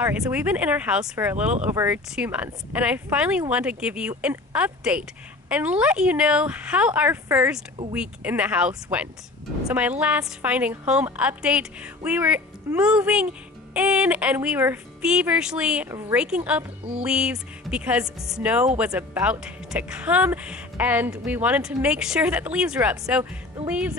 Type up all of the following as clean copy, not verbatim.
Alright, so we've been in our house for a little over 2 months, and I finally want to give you an update and let you know how our first week in the house went. So my last finding home update, we were moving in and we were feverishly raking up leaves because snow was about to come and we wanted to make sure that the leaves were up. So the leaves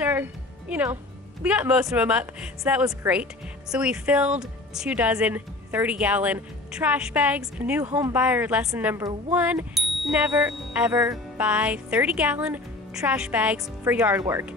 are, we got most of them up, so that was great. So we filled 2 dozen 30-gallon trash bags. New home buyer lesson number 1, never ever buy 30-gallon trash bags for yard work.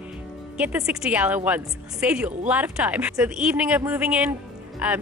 Get the 60-gallon ones, save you a lot of time. So the evening of moving in,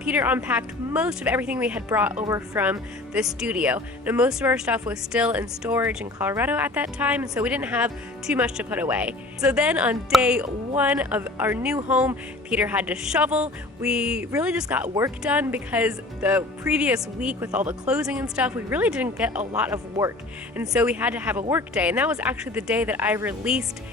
Peter unpacked most of everything we had brought over from the studio. Now, most of our stuff was still in storage in Colorado at that time, so we didn't have too much to put away. So then on day 1 of our new home, Peter had to shovel. We really just got work done because the previous week with all the closing and stuff, we really didn't get a lot of work. And so we had to have a work day, and that was actually the day that I released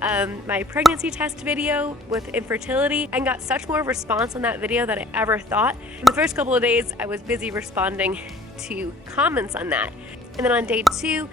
my pregnancy test video with infertility and got such more response on that video than I ever thought. In the first couple of days, I was busy responding to comments on that. And then on day 2,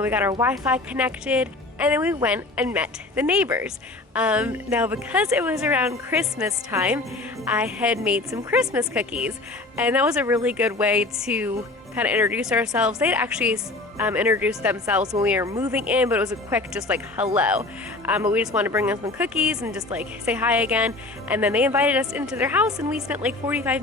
we got our Wi-Fi connected, and then we went and met the neighbors. Now, because it was around Christmas time, I had made some Christmas cookies, and that was a really good way to kind of introduce ourselves. They'd actually introduced themselves when we were moving in, but it was a quick just like hello. But we just wanted to bring them some cookies and just like say hi again. And then they invited us into their house and we spent like 45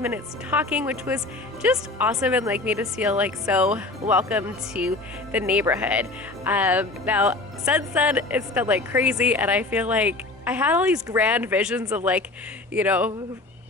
minutes talking, which was just awesome and like made us feel like so welcome to the neighborhood. Now, since then, it's been like crazy, and I feel like I had all these grand visions of like,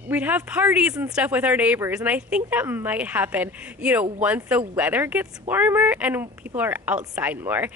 we'd have parties and stuff with our neighbors, and I think that might happen, once the weather gets warmer and people are outside more.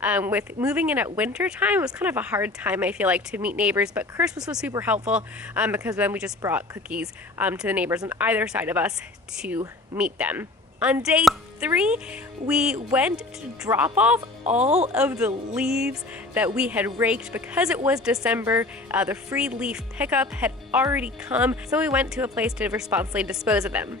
With moving in at winter time, it was kind of a hard time, I feel like, to meet neighbors, but Christmas was super helpful because then we just brought cookies to the neighbors on either side of us to meet them. On day 3, we went to drop off all of the leaves that we had raked because it was December. The free leaf pickup had already come, so we went to a place to responsibly dispose of them.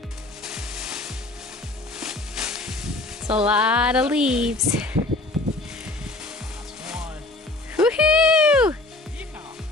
It's a lot of leaves. Woohoo!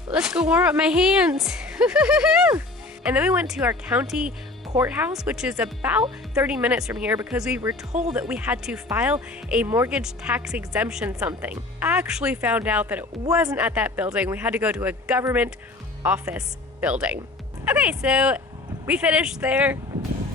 Let's go warm up my hands. Woohoo! And then we went to our county courthouse, which is about 30 minutes from here, because we were told that we had to file a mortgage tax exemption something. Actually found out that it wasn't at that building. We had to go to a government office building. Okay, so we finished there.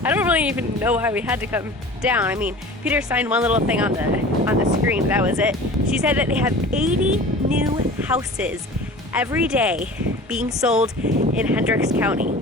I don't really even know why we had to come down. I mean, Peter signed one little thing on the screen, but that was it. She said that they have 80 new houses every day being sold in Hendricks County.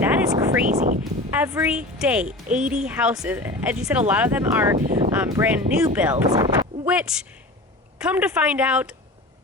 That is crazy. Every day, 80 houses. As you said, a lot of them are brand new builds, which, come to find out,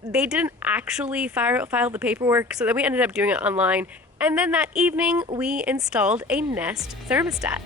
they didn't actually file the paperwork, so then we ended up doing it online. And then that evening, we installed a Nest thermostat.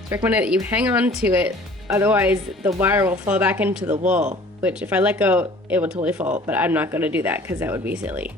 It's recommended that you hang on to it, otherwise the wire will fall back into the wall, which if I let go, it will totally fall, but I'm not gonna do that because that would be silly.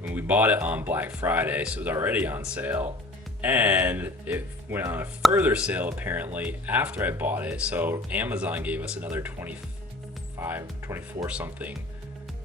When we bought it on Black Friday, so it was already on sale, and it went on a further sale apparently after I bought it, so Amazon gave us another 24 something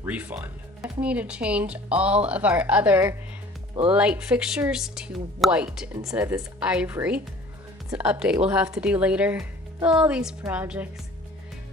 refund. I need to change all of our other light fixtures to white instead of this ivory. It's an update we'll have to do later. All these projects.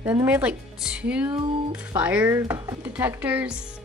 Then they made like 2 fire detectors.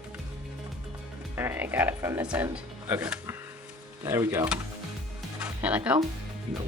All right, I got it from this end. Okay, there we go. Can I let go? No.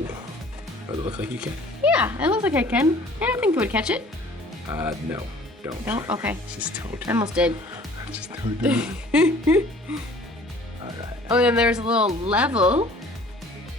Does it look like you can? Yeah, it looks like I can. Yeah, I think it would catch it. No, don't. Don't? Okay. Just don't. I almost did. Just don't do it. All right. Oh, and there's a little level,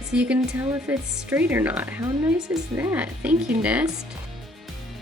so you can tell if it's straight or not. How nice is that? Thank you, Nest.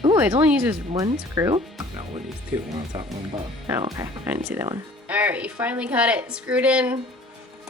Ooh, it only uses 1 screw. No, it needs 2. One on top, one above. Oh, okay. I didn't see that one. All right, you finally got it screwed in.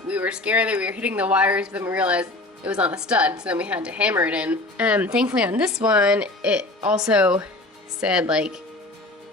We were scared that we were hitting the wires, but then we realized it was on a stud, so then we had to hammer it in. Thankfully on this one, it also said like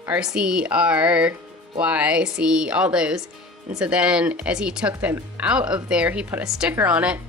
RC, R, Y, C, all those. And so then as he took them out of there, he put a sticker on it.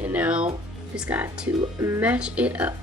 And now Just got to match it up.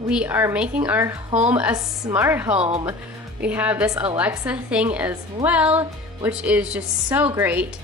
We are making our home a smart home. We have this Alexa thing as well, which is just so great.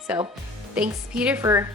So thanks, Peter, for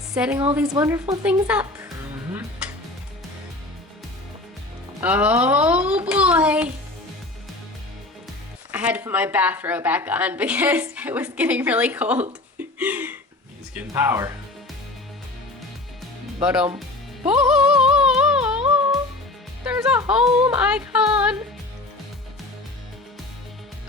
setting all these wonderful things up. Oh boy. I had to put my bathrobe back on because it was getting really cold. He's getting power. But oh, there's a home icon.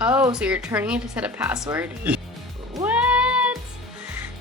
Oh, so you're turning it to set a password? What?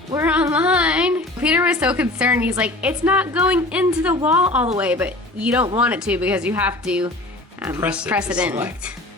We're online. Peter was so concerned. He's like, it's not going into the wall all the way, but you don't want it to because you have to press it in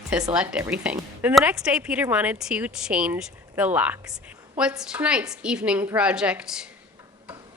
to select everything. Then the next day, Peter wanted to change the locks. What's tonight's evening project?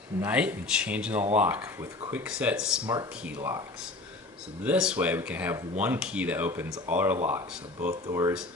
Tonight, I'm changing the lock with quick set smart key locks. So this way we can have one key that opens all our locks. So both doors,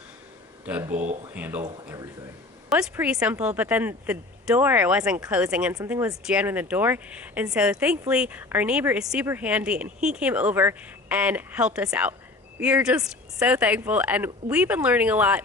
deadbolt, handle, everything. It was pretty simple, but then the door wasn't closing and something was jammed in the door. And so thankfully our neighbor is super handy and he came over and helped us out. We are just so thankful, and we've been learning a lot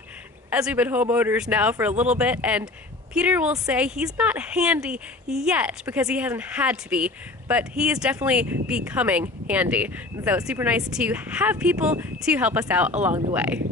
as we've been homeowners now for a little bit, and Peter will say he's not handy yet because he hasn't had to be, but he is definitely becoming handy. So it's super nice to have people to help us out along the way.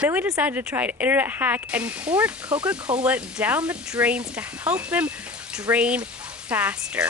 Then we decided to try an internet hack and pour Coca-Cola down the drains to help them drain faster.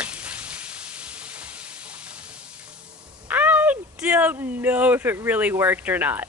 I don't know if it really worked or not.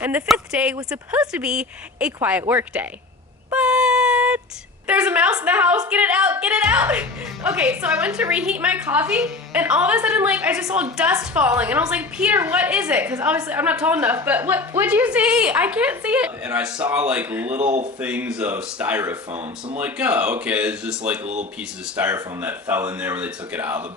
And the 5th day was supposed to be a quiet work day. But there's a mouse in the house, get it out, get it out! Okay, so I went to reheat my coffee, and all of a sudden, like, I just saw dust falling, and I was like, Peter, what is it? Because obviously I'm not tall enough, but what'd you see? I can't see it. And I saw like little things of styrofoam. So I'm like, oh, okay, it's just like little pieces of styrofoam that fell in there when they took it out of the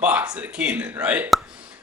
box that it came in, right?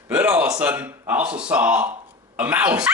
But then all of a sudden, I also saw a mouse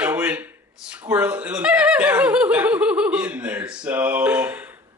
that went squirreling back in there. So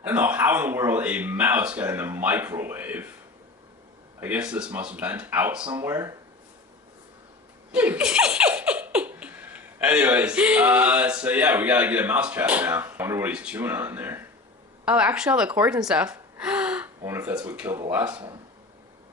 I don't know how in the world a mouse got in the microwave. I guess this must have been out somewhere. Anyways, so yeah, we gotta get a mouse trap now. I wonder what he's chewing on in there. Oh, actually all the cords and stuff. I wonder if that's what killed the last one.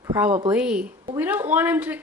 Probably. We don't want him to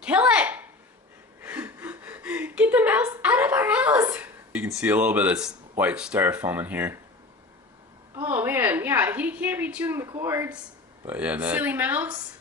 kill it! Get the mouse out of our house! You can see a little bit of this white styrofoam in here. Oh man, yeah, he can't be chewing the cords. But yeah, that... Silly mouse.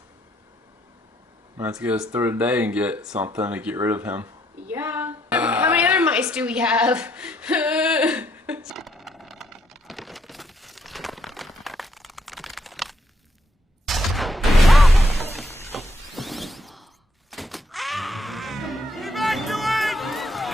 Let's get us through the day and get something to get rid of him. Yeah. How many other mice do we have?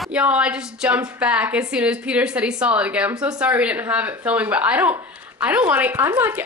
Y'all, I just jumped back as soon as Peter said he saw it again. I'm so sorry we didn't have it filming, but I don't want to, I'm not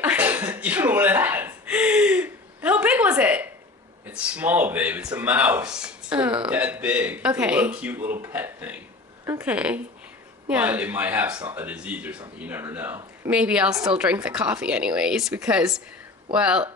You don't know what it has. How big was it? It's small, babe. It's a mouse. It's like that big. Okay. It's a little cute little pet thing. Okay. Yeah. But it might have a disease or something. You never know. Maybe I'll still drink the coffee anyways because, well,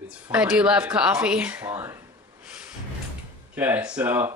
it's fine, I do love babe. coffee. Fine. Okay, so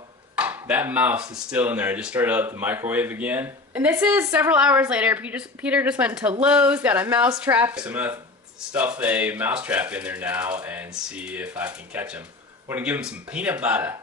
that mouse is still in there. I just started up the microwave again. And this is several hours later. Peter just went to Lowe's, got a mouse trap. So I'm gonna stuff a mouse trap in there now and see if I can catch him. I'm gonna give him some peanut butter.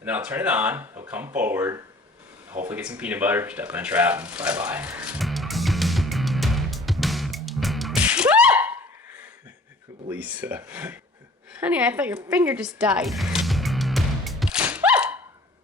And then I'll turn it on, he'll come forward, hopefully get some peanut butter, step in a trap, and bye-bye. Lisa. Honey, I thought your finger just died.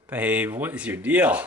Babe, what is your deal?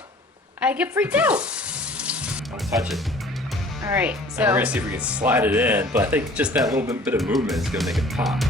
I get freaked out. I want to touch it. All right, so. Now we're gonna see if we can slide it in, but I think just that little bit of movement is gonna make it pop.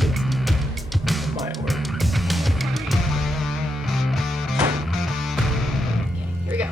It might work. Here we go.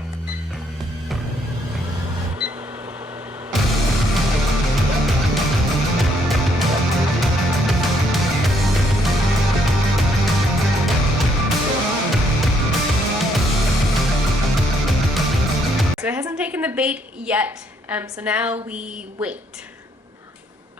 So it hasn't taken the bait yet, So now we wait.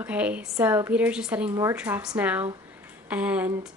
Okay, so Peter's just setting more traps now, and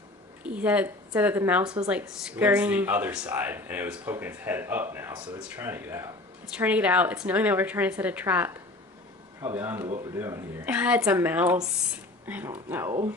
he said that the mouse was like scurrying. It went to the other side, and it was poking its head up now, so it's trying to get out. It's trying to get out. It's knowing that we're trying to set a trap. Probably on to what we're doing here. It's a mouse. I don't know.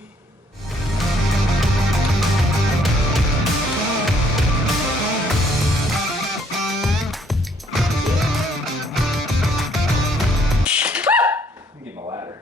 Get my ladder.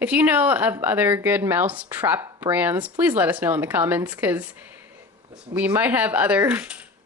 If you know of other good mouse trap brands, please let us know in the comments, because we might have other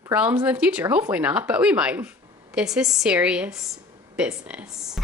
problems in the future. Hopefully not, but we might. This is serious business.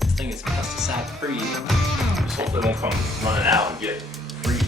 This thing is pesticide free. Just hope they won't come running out and get free.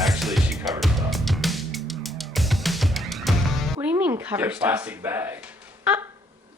Actually, she covers it up. What do you mean cover Get a stuff? plastic bag.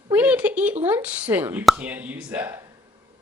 We need to eat lunch soon. You can't use that.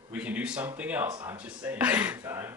We can do something else. I'm just saying, every time.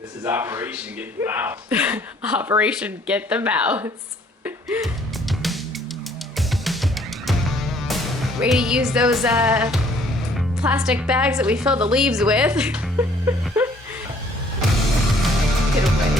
This is Operation Get the Mouse. Operation Get the Mouse. Ready to use those plastic bags that we filled the leaves with. Get away.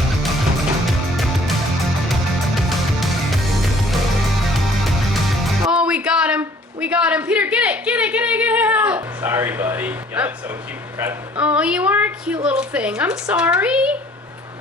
Oh, we got him. We got him. Peter, get it, get it, get it, get it out. Oh, sorry, buddy. Yeah, so cute. Oh, you are a cute little thing. I'm sorry.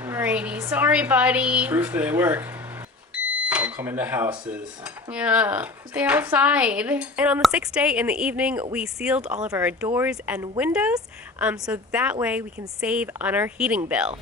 Alrighty, sorry, buddy. Proof that they work. Don't come into houses. Yeah, stay outside. And on the 6th day in the evening, we sealed all of our doors and windows, so that way we can save on our heating bill.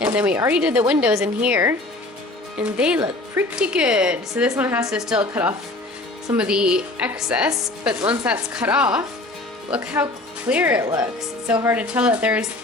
And then we already did the windows in here, and they look pretty good. So this one has to still cut off some of the excess, but once that's cut off, look how clear it looks. It's so hard to tell that there's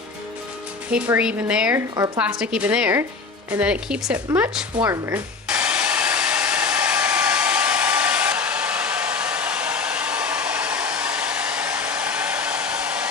paper even there or plastic even there, and then it keeps it much warmer.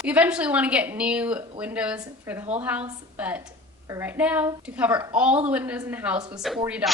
We eventually want to get new windows for the whole house, but for right now, to cover all the windows in the house was $40,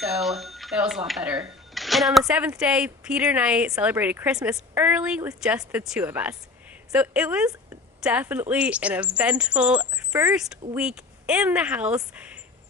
so that was a lot better. And on the 7th day, Peter and I celebrated Christmas early with just the two of us. So it was definitely an eventful first week in the house.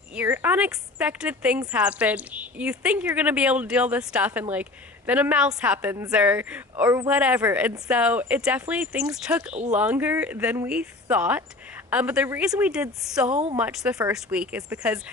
Your unexpected things happen. You think you're gonna be able to do all this stuff, and like then a mouse happens or whatever. And so it definitely, things took longer than we thought. But the reason we did so much the first week is because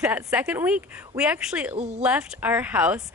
that second week, we actually left our house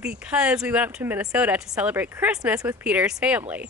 because we went up to Minnesota to celebrate Christmas with Peter's family.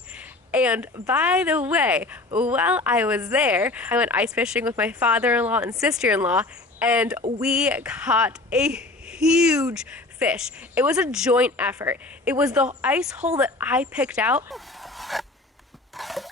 And by the way, while I was there, I went ice fishing with my father-in-law and sister-in-law, and we caught a huge fish. It was a joint effort. It was the ice hole that I picked out.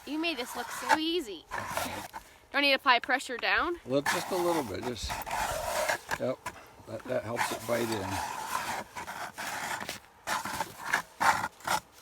You made this look so easy. Do I need to apply pressure down? Well, just a little bit. Just, yep. That helps it bite in.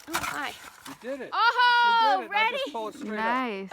Oh, hi. You did it. Oh, you did it. ready? Now just pull it straight Nice.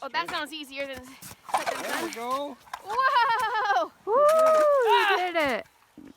Oh, that sounds easier than up. There you go. Whoa! Woo! You did it.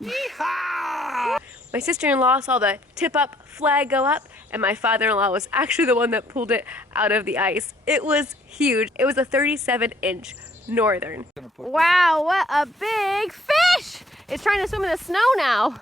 Yeehaw! My sister-in-law saw the tip-up flag go up, and my father-in-law was actually the one that pulled it out of the ice. It was huge. It was a 37-inch northern. Wow, what a big fish! It's trying to swim in the snow now.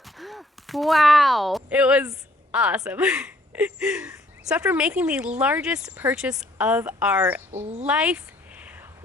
Wow. It was awesome. So after making the largest purchase of our life,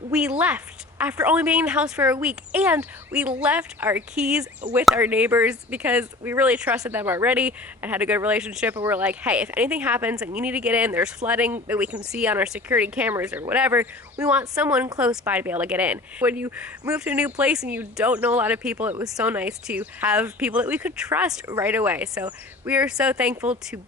we left after only being in the house for a week, and we left our keys with our neighbors because we really trusted them already and had a good relationship, and we're like, hey, if anything happens and you need to get in, there's flooding that we can see on our security cameras or whatever, we want someone close by to be able to get in. When you move to a new place and you don't know a lot of people, it was so nice to have people that we could trust right away. So we are so thankful to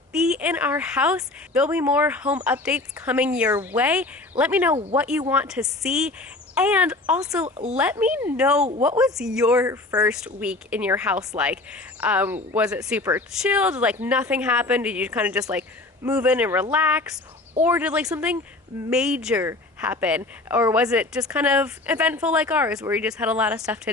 be in our house. There'll be more home updates coming your way. Let me know what you want to see. And also, let me know, what was your first week in your house like? Was it super chill? Did like nothing happen? Did you kind of just like move in and relax? Or did like something major happen? Or was it just kind of eventful like ours, where you just had a lot of stuff to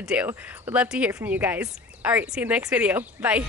do? Would love to hear from you guys. All right, see you in the next video. Bye.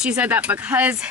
But she said that because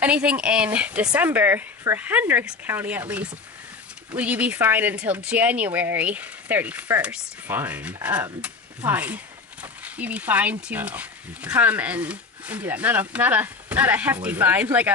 anything in December, for Hendricks County at least, will you be fine until January 31st. Fine. Fine. You'd be fine to come and do that. Not a hefty fine, like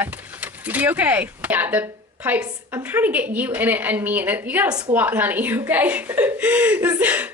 you'd be okay. Yeah, the pipes, I'm trying to get you in it and me in it. You gotta squat, honey, okay?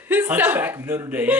Hunchback of Notre Dame.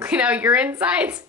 Clean out your insides.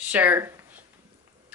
Sure.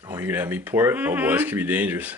Oh, you're gonna have me pour it? Oh boy, this could be dangerous.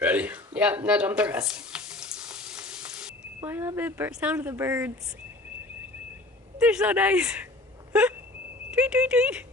Ready? Yep, now dump the rest. Oh, I love the sound of the birds. They're so nice. Tweet, tweet,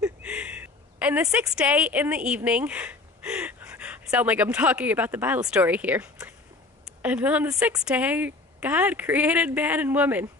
tweet. And the 6th day in the evening, I sound like I'm talking about the Bible story here. And on the 6th day, God created man and woman.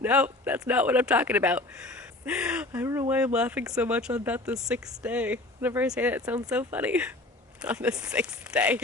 No, that's not what I'm talking about. I don't know why I'm laughing so much about the 6th day. Whenever I say that, it sounds so funny. On the 6th day.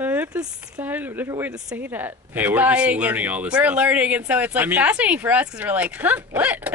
I have to find a different way to say that. Hey, we're just learning all this stuff. We're learning, and so it's like fascinating for us because we're like, huh, what?